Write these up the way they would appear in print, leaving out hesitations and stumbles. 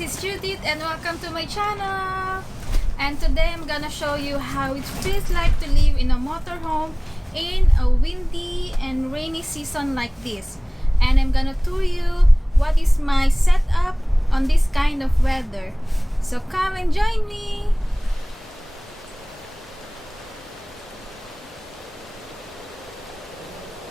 this is Judith and welcome to my channel. And today I'm gonna show you how it feels like to live in a motorhome in a windy and rainy season like this. And I'm gonna tour you what is my setup on this kind of weather. So come and join me.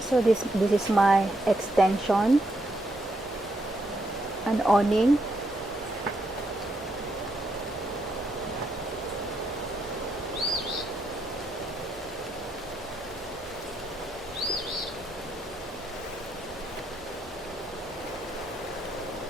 So this is my extension, an awning.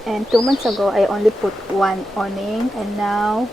And 2 months ago I only put one awning, and now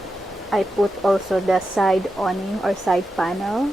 I put also the side awning or side panel.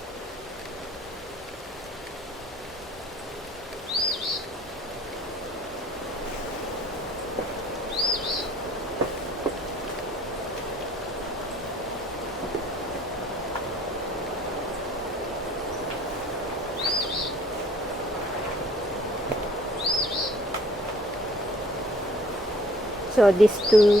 So these two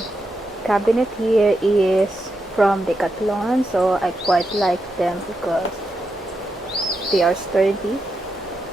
cabinet here is from Decathlon, so I quite like them because they are sturdy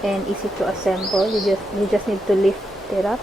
and easy to assemble. You just need to lift it up.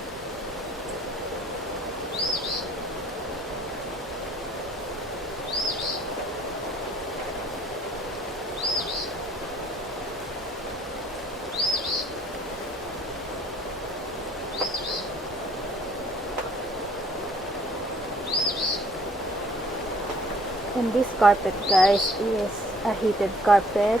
And this carpet, guys, is a heated carpet.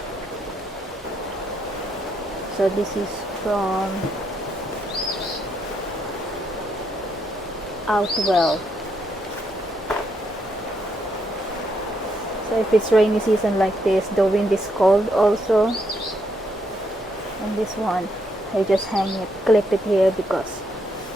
So this is from Outwell. So if it's rainy season like this, the wind is cold also. And this one, I just hang it, clip it here because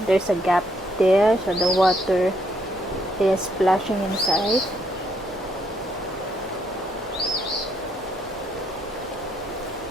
there's a gap there, so the water is splashing inside.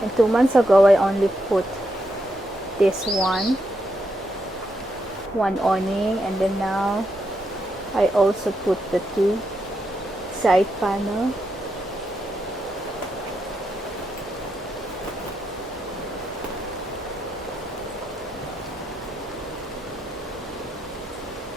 And 2 months ago, I only put this one awning, and then now I also put the two side panel.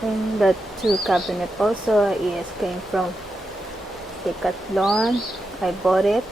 And the two cabinet also came from Decathlon. I bought it.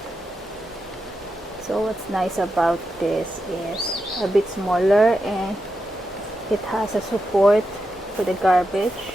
So what's nice about this is a bit smaller, and it has a support for the garbage.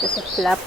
Just a flap.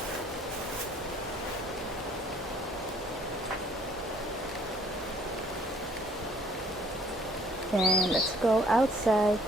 And let's go outside.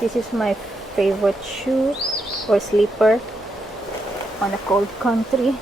This is my favorite shoe or slipper on a cold country.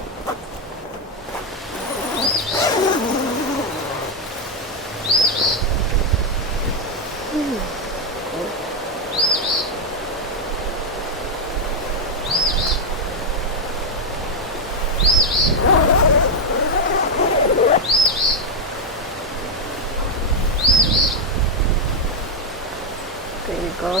There we go.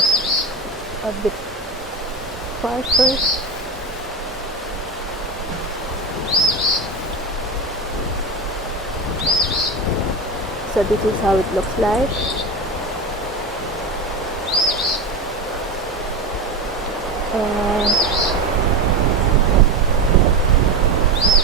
A bit far first. So this is how it looks like. And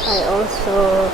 I also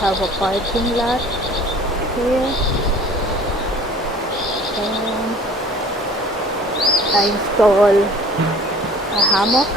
have a parking lot here. And I install a hammock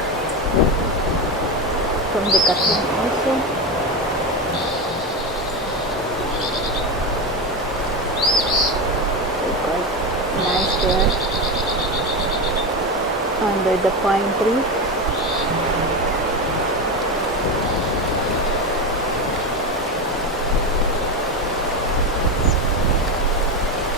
from Decathlon also. So quite nice there under the pine tree.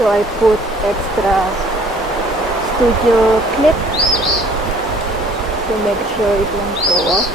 So I put extra studio clip to make sure it won't go off.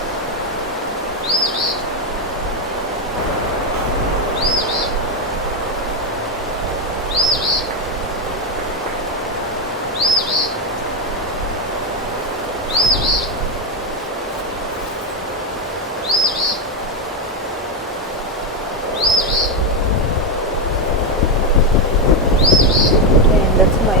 That's my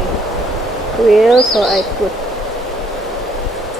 wheel, so I put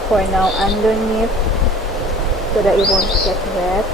for now underneath so that it won't get wet.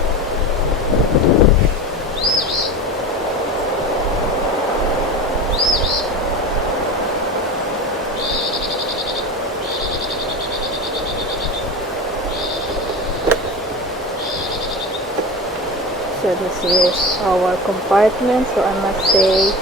So this is our compartment, so I must say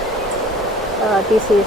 this is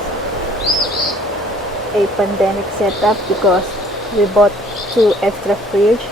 a pandemic setup because we bought 2 extra fridge,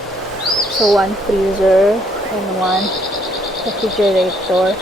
so 1 freezer and 1 refrigerator,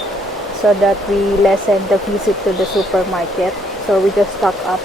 so that we lessen the visit to the supermarket, so we just stock up.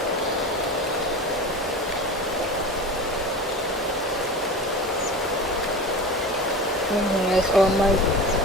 And here's all my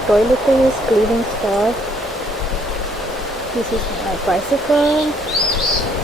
toiletries, cleaning stuff. This is my bicycle,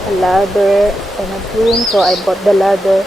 a ladder and a broom, so I bought the ladder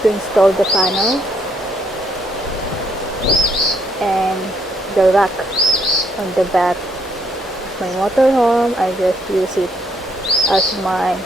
to install the panel, and the rack on the back of my motorhome. I just use it as my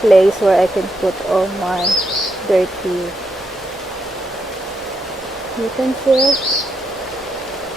place where I can put all my dirty utensils,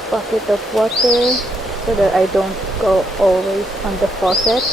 bucket of water so that I don't go always on the faucet,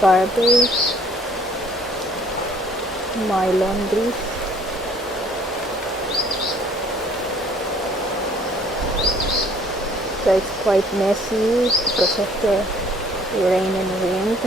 garbage, my laundry, so it's quite messy because of the rain and wind.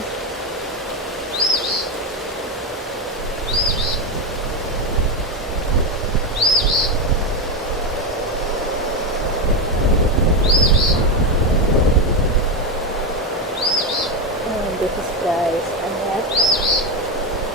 This is guys a net,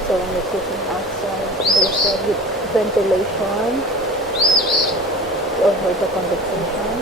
so when you're cooking outside there's a good ventilation to avoid the condensation.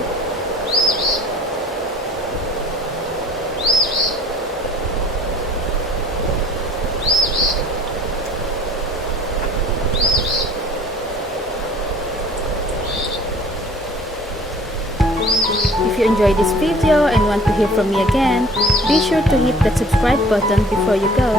If you enjoyed this video and want to hear from me again, be sure to hit that subscribe button before you go.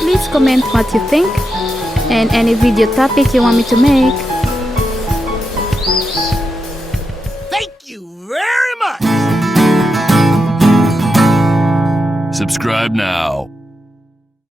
Please comment what you think and any video topic you want me to make. Thank you very much! Subscribe now.